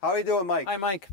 How are you doing, Mike? Hi, Mike.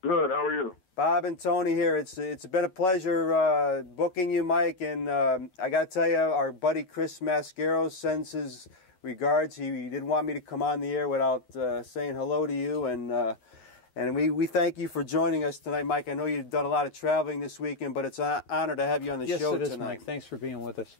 Good. How are you? Bob and Tony here. It's been a pleasure booking you, Mike. And I got to tell you, our buddy Chris Mascaro sends his regards. He didn't want me to come on the air without saying hello to you. And we thank you for joining us tonight, Mike. I know you've done a lot of traveling this weekend, but it's an honor to have you on the show tonight. Yes, it is, Mike. Thanks for being with us.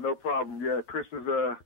No problem. Yeah, Chris is a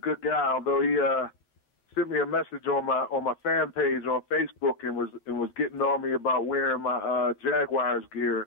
good guy. Although he sent me a message on my fan page on Facebook and was getting on me about wearing my Jaguars gear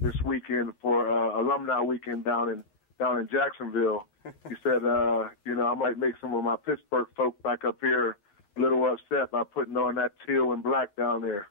this weekend for alumni weekend down in Jacksonville. He said, I might make some of my Pittsburgh folk back up here a little upset by putting on that teal and black down there.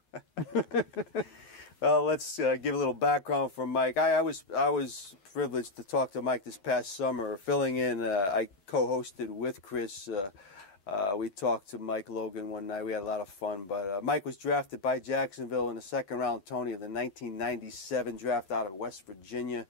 Well, let's give a little background for Mike. I was privileged to talk to Mike this past summer, filling in. I co-hosted with Chris. We talked to Mike Logan one night. We had a lot of fun. But Mike was drafted by Jacksonville in the second round, Tony, of the 1997 draft out of West Virginia.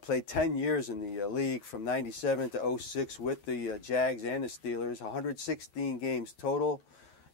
Played 10 years in the league from 97 to 06 with the Jags and the Steelers, 116 games total.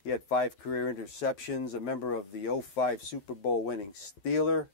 He had 5 career interceptions, a member of the 05 Super Bowl winning Steeler.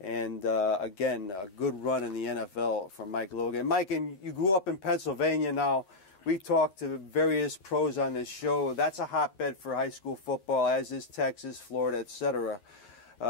And, again, a good run in the NFL from Mike Logan. Mike, and you grew up in Pennsylvania now. We talked to various pros on this show. That's a hotbed for high school football, as is Texas, Florida, etc.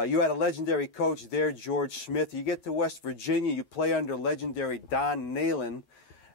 You had a legendary coach there, George Smith. You get to West Virginia, you play under legendary Don Nalen.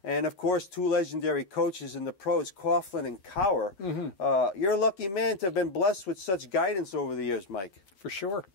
And, of course, 2 legendary coaches in the pros, Coughlin and Cowher. Mm-hmm. You're a lucky man to have been blessed with such guidance over the years, Mike. For sure.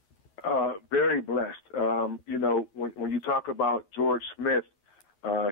Very blessed. When you talk about George Smith,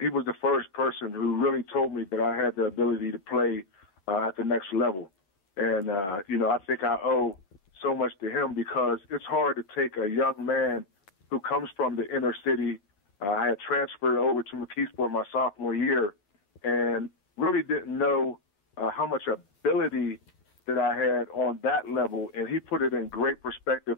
he was the first person who really told me that I had the ability to play at the next level. And, I think I owe so much to him because it's hard to take a young man who comes from the inner city. I had transferred over to McKeesport my sophomore year and really didn't know how much ability that I had on that level. And he put it in great perspective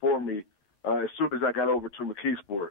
for me as soon as I got over to McKeesport.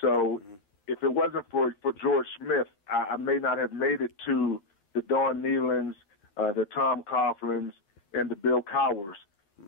So if it wasn't for George Smith, I may not have made it to the Don Nelans, the Tom Coughlins, and the Bill Cowhers.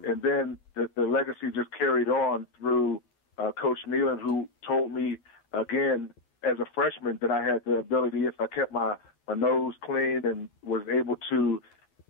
And then the legacy just carried on through Coach Nealon, who told me, again, as a freshman, that I had the ability, if I kept my nose clean and was able to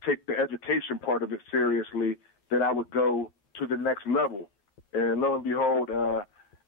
take the education part of it seriously, that I would go to the next level. And lo and behold,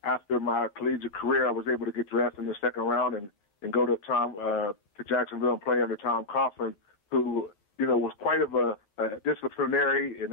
after my collegiate career, I was able to get drafted in the second round and go to Jacksonville and play under Tom Coughlin, who was quite of a disciplinary, and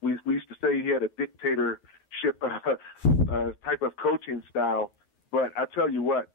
we used to say he had a dictatorship type of coaching style. But I tell you what,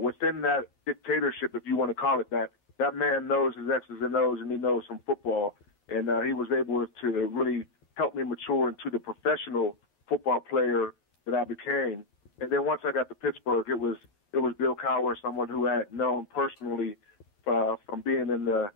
within that dictatorship, if you want to call it that, that man knows his X's and O's, and he knows some football. And he was able to really help me mature into the professional football player that I became. And then once I got to Pittsburgh, it was Bill Cowher, someone who I had known personally from being in the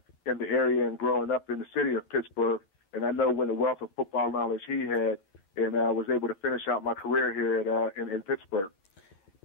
area and growing up in the city of Pittsburgh. And I know when the wealth of football knowledge he had, and I was able to finish out my career here in Pittsburgh.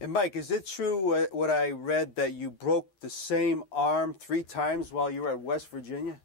And, Mike, is it true what I read that you broke the same arm 3 times while you were at West Virginia?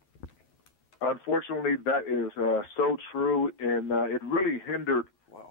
Unfortunately, that is so true, and it really hindered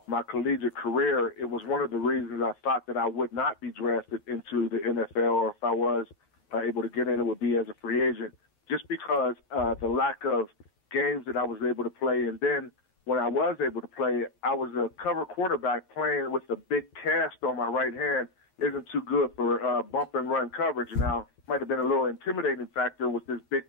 my collegiate career. It was one of the reasons I thought that I would not be drafted into the NFL, or if I was able to get in, it would be as a free agent, just because the lack of games that I was able to play. And then when I was able to play, I was a cover quarterback playing with a big cast on my right hand. Isn't too good for bump and run coverage. Now, might have been a little intimidating factor with this big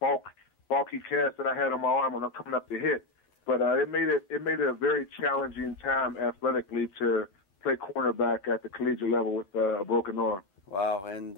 bulky cast that I had on my arm when I'm coming up to hit. But it made it a very challenging time athletically to play cornerback at the collegiate level with a broken arm. Wow, and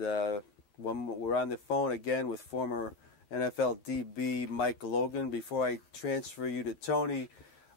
when we're on the phone again with former NFL DB Mike Logan, before I transfer you to Tony,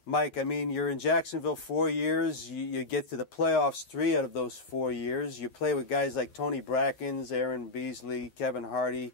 Mike, I mean, you're in Jacksonville 4 years. You get to the playoffs 3 out of those 4 years. You play with guys like Tony Brackens, Aaron Beasley, Kevin Hardy.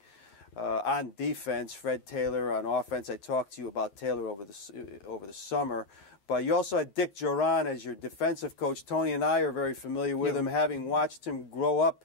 On defense, Fred Taylor. On offense, I talked to you about Taylor over the summer. But you also had Dick Joran as your defensive coach. Tony and I are very familiar with him, having watched him grow up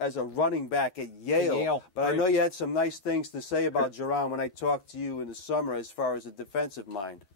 as a running back at Yale. But I know you had some nice things to say about Joran when I talked to you in the summer as far as a defensive mind.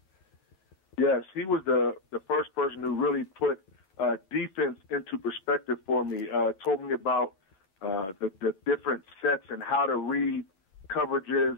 Yes, he was the first person who really put defense into perspective for me. Told me about the different sets and how to read coverages,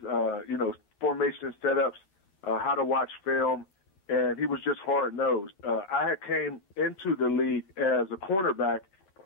formation setups, how to watch film, and he was just hard-nosed. I had came into the league as a cornerback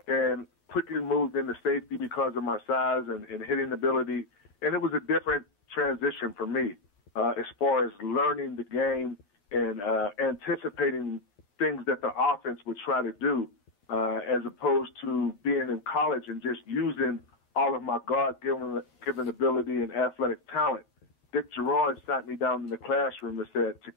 and quickly moved into safety because of my size and hitting ability, and it was a different transition for me as far as learning the game and anticipating things that the offense would try to do, as opposed to being in college and just using all of my God-given ability and athletic talent. Dick Jerome sat me down in the classroom and said, to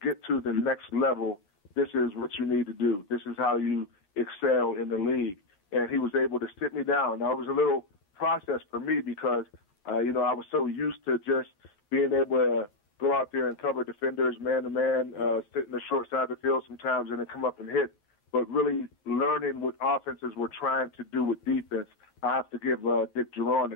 get to the next level, this is what you need to do. This is how you excel in the league. And he was able to sit me down. Now, it was a little process for me because, I was so used to just being able to go out there and cover defenders man-to-man, sit in the short side of the field sometimes and then come up and hit. But really learning what offenses were trying to do with defense, I have to give Dick Jerome the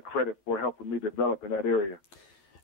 credit for helping me develop in that area.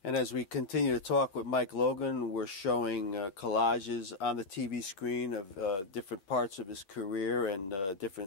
And as we continue to talk with Mike Logan, we're showing collages on the TV screen of different parts of his career and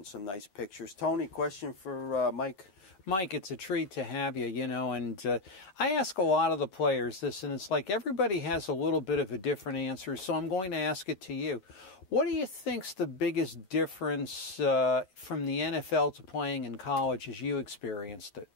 some nice pictures. Tony, question for Mike? Mike, it's a treat to have you, and I ask a lot of the players this, and it's like everybody has a little bit of a different answer, so I'm going to ask it to you. What do you think's the biggest difference from the NFL to playing in college as you experienced it?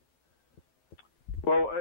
Well,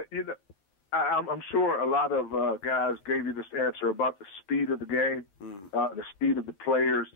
I'm sure a lot of guys gave you this answer about the speed of the game, the speed of the players,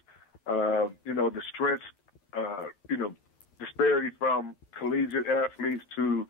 the strength, disparity from collegiate athletes to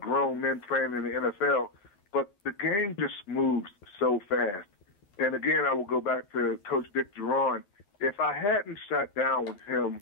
grown men playing in the NFL. But the game just moves so fast. And again, I will go back to Coach Dick Jerome. If I hadn't sat down with him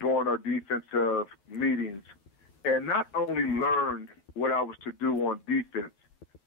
during our defensive meetings and not only learned what I was to do on defense,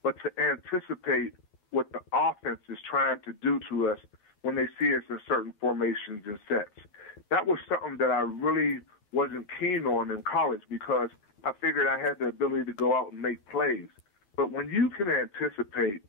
but to anticipate what the offense is trying to do to us when they see us in certain formations and sets. That was something that I really wasn't keen on in college because I figured I had the ability to go out and make plays. But when you can anticipate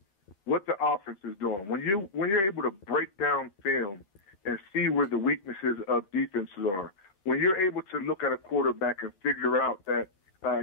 what the offense is doing, when you're able to break down film and see where the weaknesses of defenses are, when you're able to look at a quarterback and figure out that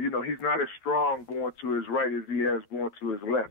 he's not as strong going to his right as he is going to his left.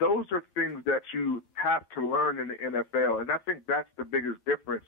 Those are things that you have to learn in the NFL, and I think that's the biggest difference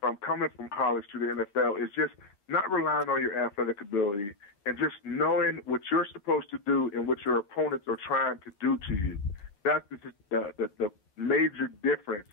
from coming from college to the NFL is just not relying on your athletic ability and just knowing what you're supposed to do and what your opponents are trying to do to you. That's the major difference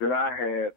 that I had,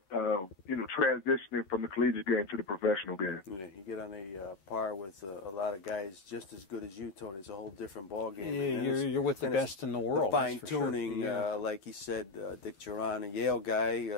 transitioning from the collegiate game to the professional game. Yeah, you get on a par with a lot of guys just as good as you, Tony. It's a whole different ballgame. Yeah, you're with the best in the world. Fine-tuning, sure. like you said, Dick Jerome, a Yale guy,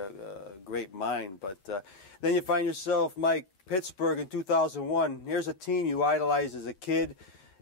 great mind. But then you find yourself, Mike, Pittsburgh in 2001. Here's a team you idolized as a kid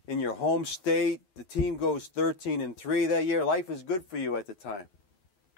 in your home state. The team goes 13-3 that year. Life is good for you at the time.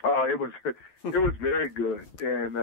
It was very good. And,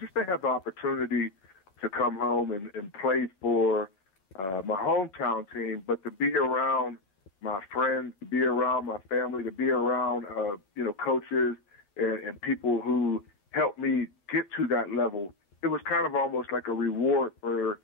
just to have the opportunity to come home and play for my hometown team, but to be around my friends, to be around my family, to be around, coaches and people who helped me get to that level, it was kind of almost like a reward for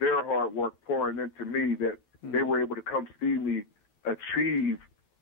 their hard work pouring into me that they were able to come see me achieve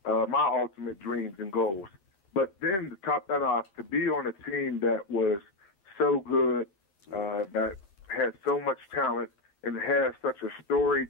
my ultimate dreams and goals. But then to top that off, to be on a team that was so good, that had so much talent, and has such a storied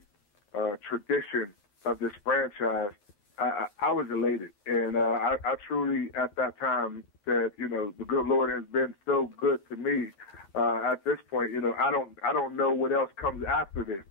tradition of this franchise, I was elated. And I truly, at that time, said, the good Lord has been so good to me. At this point, I don't know what else comes after this.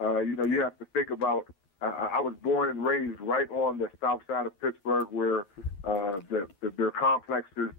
You have to think about, I was born and raised right on the south side of Pittsburgh where their complex is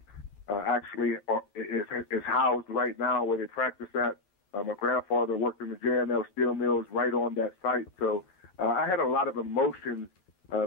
actually is housed right now where they practice at. My grandfather worked in the J&L steel mills right on that site. So I had a lot of emotions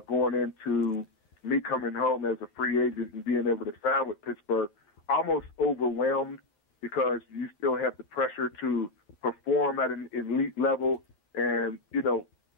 going into me coming home as a free agent and being able to sign with Pittsburgh, almost overwhelmed because you still have the pressure to perform at an elite level. And,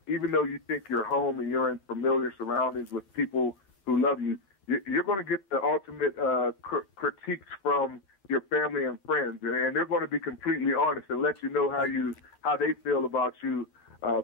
even though you think you're home and you're in familiar surroundings with people who love you, you're going to get the ultimate critiques from your family and friends, and they're going to be completely honest and let you know how they feel about you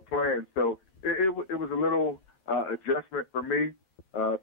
playing. So it was a little adjustment for me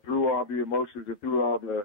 through all the emotions and through all the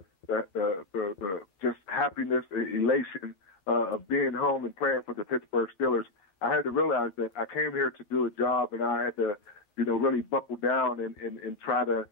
just happiness, elation of being home and playing for the Pittsburgh Steelers. I had to realize that I came here to do a job, and I had to, really buckle down and try to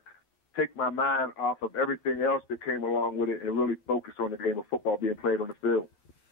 take my mind off of everything else that came along with it and really focus on the game of football being played on the field.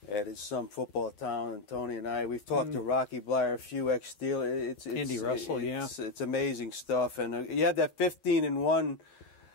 Yeah, it is some football town, and Tony and I, we've talked to Rocky Blyer, a few ex-Steelers. It's Andy Russell, it's amazing stuff. And you had that 15-1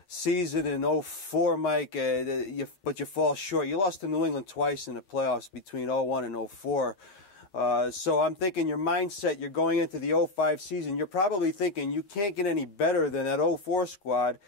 season in 04, Mike, but you fall short. You lost to New England twice in the playoffs between 01 and 04. So I'm thinking your mindset, you're going into the 05 season, you're probably thinking you can't get any better than that 04 squad.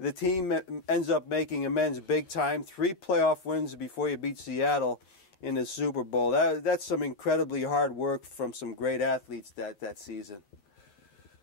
The team ends up making amends big time, 3 playoff wins before you beat Seattle in the Super Bowl. That's some incredibly hard work from some great athletes that season.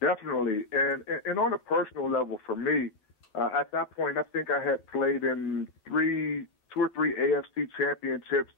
Definitely. And on a personal level for me, at that point, I think I had played in 2 or 3 AFC championships.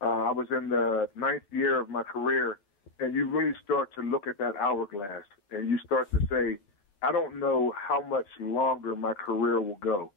I was in the 9th year of my career, and you really start to look at that hourglass, and you start to say, I don't know how much longer my career will go.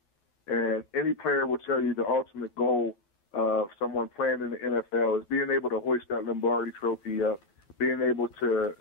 And any player will tell you the ultimate goal of someone playing in the NFL is being able to hoist that Lombardi trophy up, being able to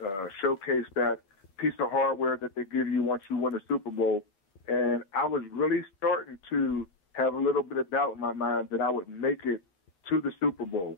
showcase that piece of hardware that they give you once you win a Super Bowl. And I was really starting to have a little bit of doubt in my mind that I would make it to the Super Bowl.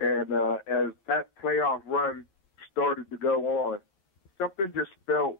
And as that playoff run started to go on, something just felt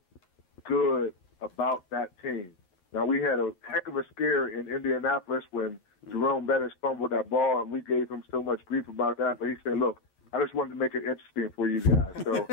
good about that team. Now, we had a heck of a scare in Indianapolis when Jerome Bettis fumbled that ball, and we gave him so much grief about that. But he said, look, I just wanted to make it interesting for you guys. So,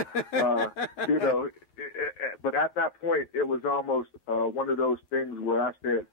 but at that point, it was almost one of those things where I said,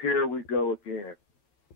here we go again.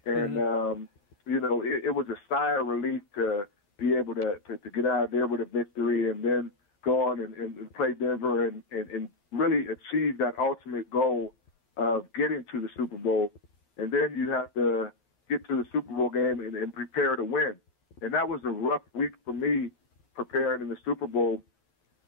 And, it was a sigh of relief to be able to get out of there with a victory and then go on and play Denver and really achieve that ultimate goal of getting to the Super Bowl. And then you have to get to the Super Bowl game and prepare to win. And that was a rough week for me preparing in the Super Bowl.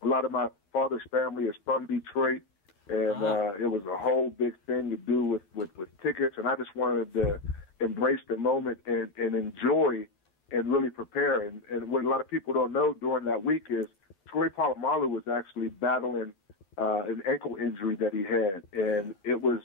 A lot of my father's family is from Detroit, and it was a whole big thing to do with tickets. And I just wanted to embrace the moment and enjoy and really prepare. And what a lot of people don't know during that week is Troy Polamalu was actually battling an ankle injury that he had. And it was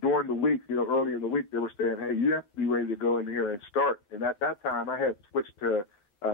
during the week, early in the week, they were saying, hey, you have to be ready to go in here and start. And at that time, I had switched to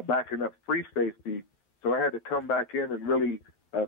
backing up free safety. So I had to come back in and really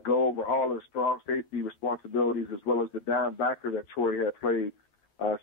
go over all the strong safety responsibilities as well as the down backer that Troy had played.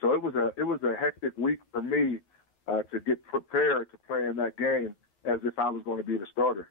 So it was a hectic week for me to get prepared to play in that game as if I was going to be the starter.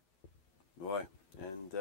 Boy, and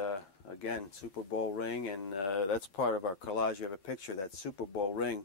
again, Super Bowl ring, and that's part of our collage. You have a picture, that Super Bowl ring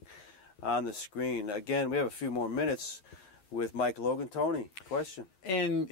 on the screen. Again, we have a few more minutes with Mike Logan. Tony, question. And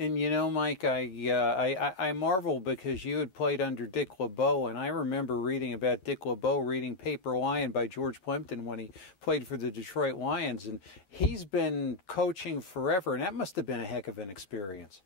Mike, I marvel because you had played under Dick LeBeau, and I remember reading about Dick LeBeau reading Paper Lion by George Plimpton when he played for the Detroit Lions, and he's been coaching forever, and that must have been a heck of an experience.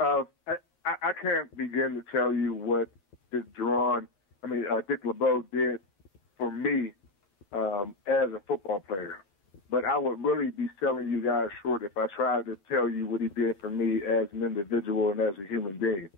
I can't begin to tell you what Dick LeBeau did for me as a football player. But I would really be selling you guys short if I tried to tell you what he did for me as an individual and as a human being.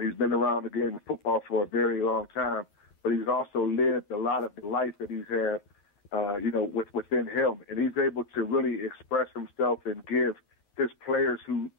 He's been around the game of football for a very long time, but he's also lived a lot of the life that he's had, within him. And he's able to really express himself and give his players who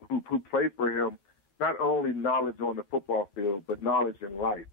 play for him not only knowledge on the football field, but knowledge in life.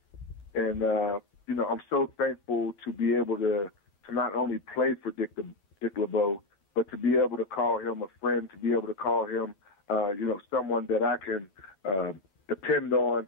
And, I'm so thankful to be able to not only play for Dick LeBeau, but to be able to call him a friend, to be able to call him, someone that I can depend on.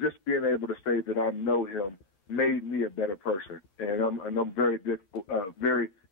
Just being able to say that I know him made me a better person, and I'm very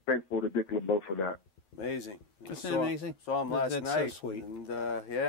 thankful to Dick LeBeau for that. Amazing. Isn't that amazing? Saw him last That's night. So sweet. And,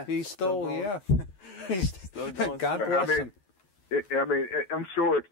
He's still He's still going God strong. bless him. I'm sure if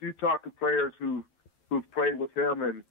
you talk to players who've played with him and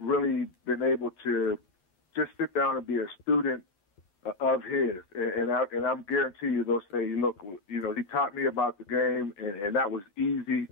really been able to just sit down and be a student of his, and I'm guarantee you they'll say, look, he taught me about the game, and that was easy.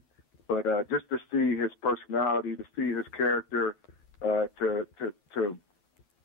But just to see his personality, to see his character, to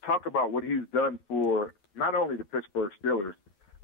talk about what he's done for not only the Pittsburgh Steelers,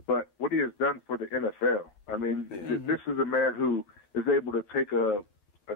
but what he has done for the NFL. I mean, this is a man who is able to take a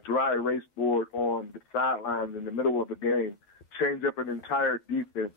dry erase board on the sidelines in the middle of a game, change up an entire defense,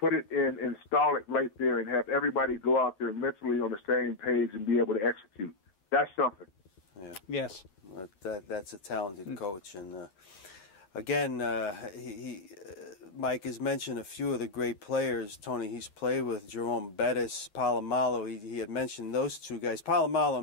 put it in, install it right there, and have everybody go out there mentally on the same page and be able to execute. That's something. Yeah. Yes. That's a talented coach. And again, Mike has mentioned a few of the great players. Tony, he's played with Jerome Bettis, Polamalu. He had mentioned those two guys. Polamalu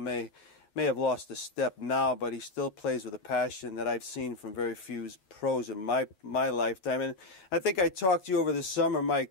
may have lost a step now, but he still plays with a passion that I've seen from very few pros in my lifetime. And I think I talked to you over the summer, Mike.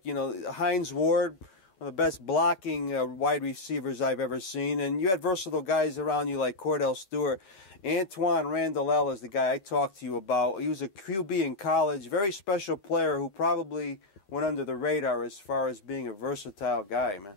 Hines Ward, one of the best blocking wide receivers I've ever seen. And you had versatile guys around you like Kordell Stewart. Antoine Randall is the guy I talked to you about. He was a QB in college, very special player who probably went under the radar as far as being a versatile guy, man.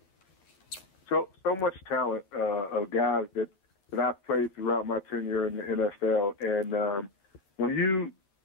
So much talent of guys that I've played throughout my tenure in the NFL. And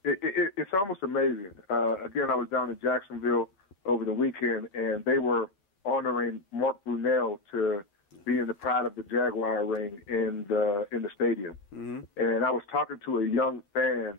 it's almost amazing. Again, I was down in Jacksonville over the weekend, and they were honoring Mark Brunell to be in the Pride of the Jaguar ring in the stadium. Mm-hmm. And I was talking to a young fan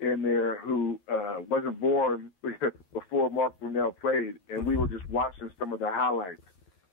in there who wasn't born before Mark Brunell played, and we were just watching some of the highlights.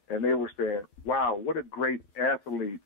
And they were saying, wow, what a great athlete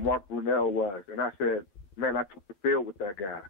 Mark Brunell was. And I said, man, I took the field with that guy.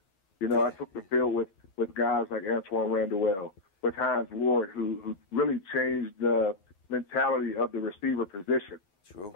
I took the field with guys like Antoine Randall, with Hines Ward, who really changed the mentality of the receiver position.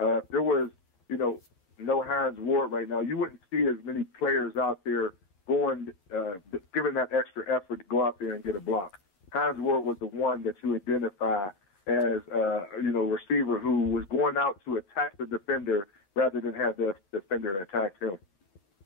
If there was, no Hines Ward right now, you wouldn't see as many players out there giving that extra effort to go out there and get a block. Hines Ward was the one that you identify as, a receiver who was going out to attack the defender rather than have the defender attack him.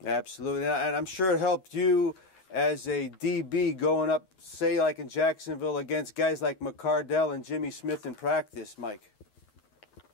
Absolutely. And I'm sure it helped you as a DB going up, say, like in Jacksonville against guys like McCardell and Jimmy Smith in practice, Mike.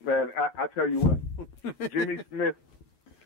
Man, I tell you what, Jimmy Smith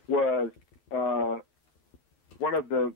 was one of the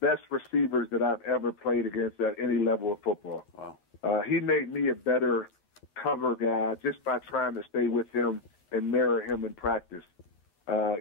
best receivers that I've ever played against at any level of football. Wow. He made me a better cover guy just by trying to stay with him and mirror him in practice.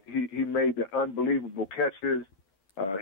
He made the unbelievable catches.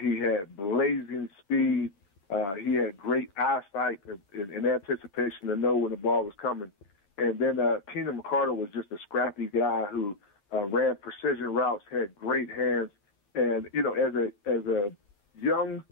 He had blazing speed. He had great eyesight in anticipation to know when the ball was coming. And then Keenan McCardell was just a scrappy guy who ran precision routes, had great hands. And, as a young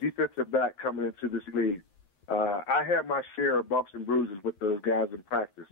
defensive back coming into this league, I had my share of bumps and bruises with those guys in practice.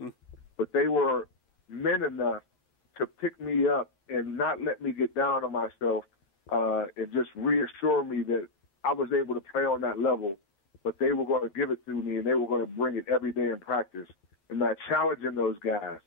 But they were men enough to pick me up and not let me get down on myself and just reassure me that I was able to play on that level, but they were going to give it to me and they were going to bring it every day in practice. And by challenging those guys,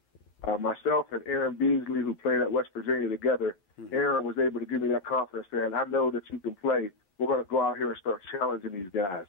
myself and Aaron Beasley, who played at West Virginia together, Aaron was able to give me that confidence saying, I know that you can play. We're going to go out here and start challenging these guys.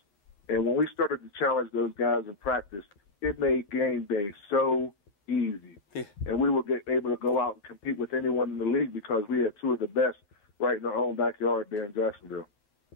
And when we started to challenge those guys in practice, it made game day so easy. And we were able to go out and compete with anyone in the league because we had two of the best right in our own backyard there in Jacksonville.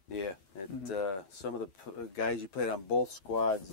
Yeah, and some of the guys you played on both squads,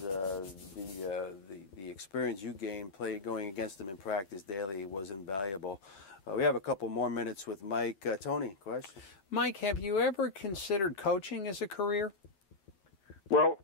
the experience you gained going against them in practice daily was invaluable. We have a couple more minutes with Mike. Tony, question? Mike, have you ever considered coaching as a career? Well,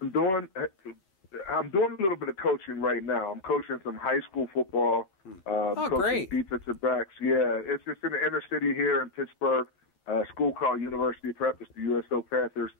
I'm doing a little bit of coaching right now. I'm coaching some high school football. Coaching great. Defensive backs. Yeah, it's just in the inner city here in Pittsburgh. A school called University Prep. It's the USO Panthers.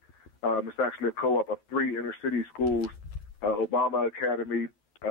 It's actually a co-op of 3 inner city schools: Obama Academy,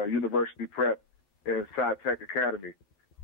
University Prep, and Sci Tech Academy.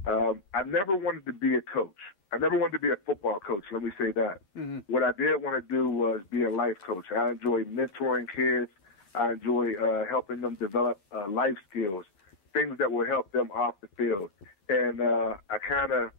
I never wanted to be a coach. I never wanted to be a football coach. Let me say that. Mm-hmm. What I did want to do was be a life coach. I enjoy mentoring kids. I enjoy helping them develop life skills, things that will help them off the field. And I kind of,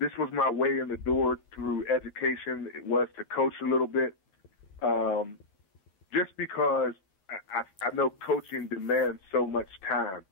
this was my way in the door through education. It was to coach a little bit, just because I know coaching demands so much time.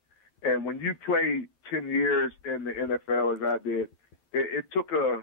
And when you play 10 years in the NFL as I did, it took a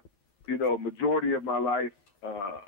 majority of my life. I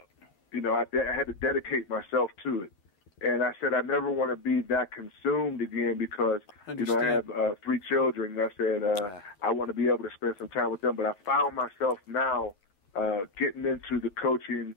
had to dedicate myself to it. And I said I never want to be that consumed again because, I have 3 children. And I said I want to be able to spend some time with them. But I found myself now getting into the coaching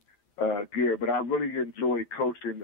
gear. But I really enjoy coaching,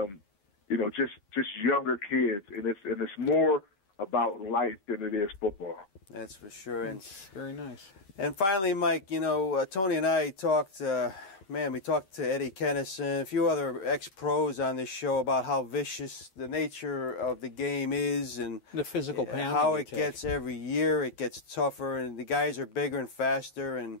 just younger kids. And it's more about life than it is football. That's for sure. And very nice. And finally, Mike, Tony and I talked, we talked to Eddie Kennison, a few other ex-pros on this show about how vicious the nature of the game is and the physical pounding how it gets every year. It gets tougher, and the guys are bigger and faster. And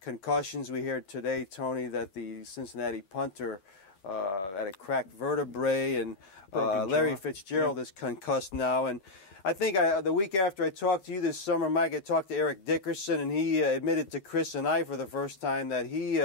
concussions, we heard today, Tony, that the Cincinnati punter had a cracked vertebrae, and Larry Fitzgerald is concussed now. And I think the week after I talked to you this summer, Mike, I talked to Eric Dickerson, and he admitted to Chris and I for the first time that he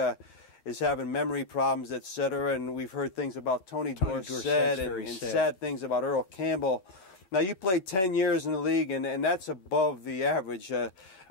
is having memory problems, etc. And we've heard things about Tony Dorsett and sad things about Earl Campbell. Now, you played 10 years in the league, and that's above the average.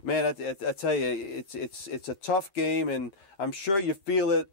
Man, I tell you, it's a tough game, and I'm sure you feel it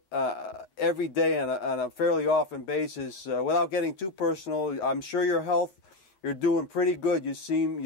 every day on a fairly often basis. Without getting too personal, I'm sure your health, you're doing pretty good. You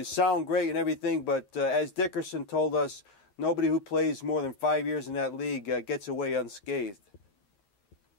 sound great and everything, but as Dickerson told us, nobody who plays more than 5 years in that league gets away unscathed.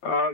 I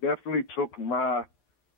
definitely took my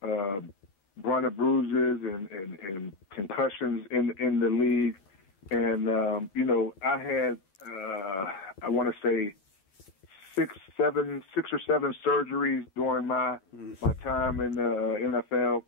brunt of bruises and concussions in the league. And, I had, I want to say, 6 or 7 surgeries during my time in the NFL.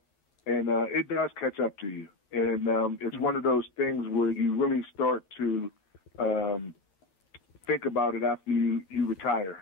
And it does catch up to you. And it's one of those things where you really start to think about it after you retire.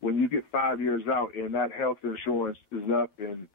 When you get 5 years out and that health insurance is up and,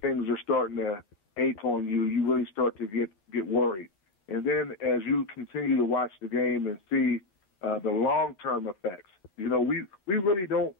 things are starting to ache on you, you really start to get worried. And then as you continue to watch the game and see the long-term effects, we really don't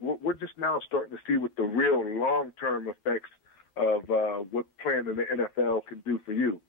we're just now starting to see what the real long-term effects of what playing in the NFL can do for you.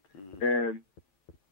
And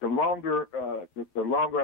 the longer I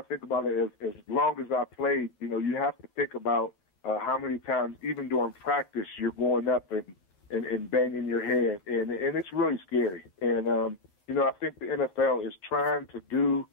think about it, as long as I played, you have to think about how many times, even during practice, you're going up and banging your head, and it's really scary. And I think the NFL is trying to do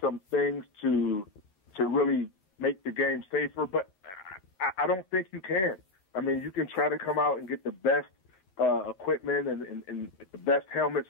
some things to really make the game safer, but I don't think you can. I mean, you can try to come out and get the best equipment and the best helmets.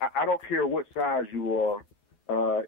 I don't care what size you are.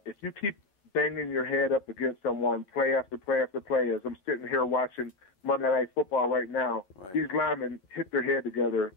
If you keep banging your head up against someone play after play after play, as I'm sitting here watching Monday Night Football right now, these linemen hit their head together,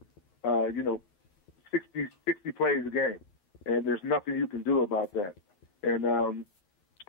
60 plays a game, and there's nothing you can do about that. And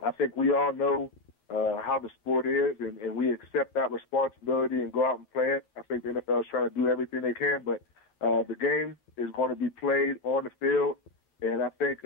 I think we all know how the sport is, and we accept that responsibility and go out and play it. I think the NFL is trying to do everything they can, but the game is going to be played on the field. And I think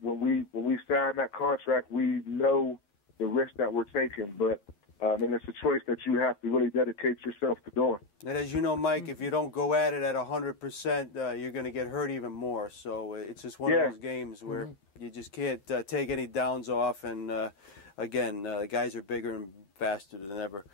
when we sign that contract, we know the risk that we're taking. But and it's a choice that you have to really dedicate yourself to doing. And as you know, Mike, if you don't go at it at 100%, you're going to get hurt even more. So it's just one of those games where you just can't take any downs off. And again, the guys are bigger and faster than ever.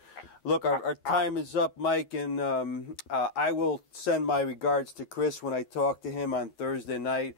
Look, our time is up, Mike, and I will send my regards to Chris when I talk to him on Thursday night.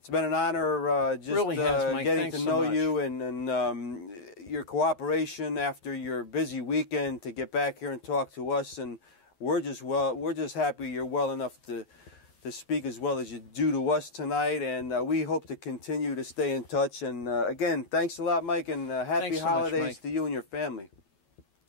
It's been an honor just really has, Mike. Getting Thanks to know so much. you and your cooperation after your busy weekend to get back here and talk to us. And we're just happy you're well enough to speak as well as you do to us tonight. And we hope to continue to stay in touch. And again, thanks a lot, Mike, and happy holidays to you and your family.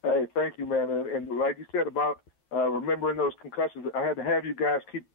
Hey, thank you, man. And like you said about remembering those concussions, I had to have you guys keep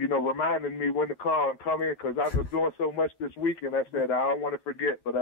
reminding me when to call and come in because I was doing so much this week, and I said I don't want to forget. But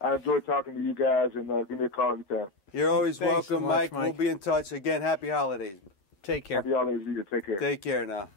I enjoyed talking to you guys, and give me a call anytime. You're always welcome, so much, Mike. We'll be in touch. Again, happy holidays. Take care. Happy holidays to you. Take care. Take care now.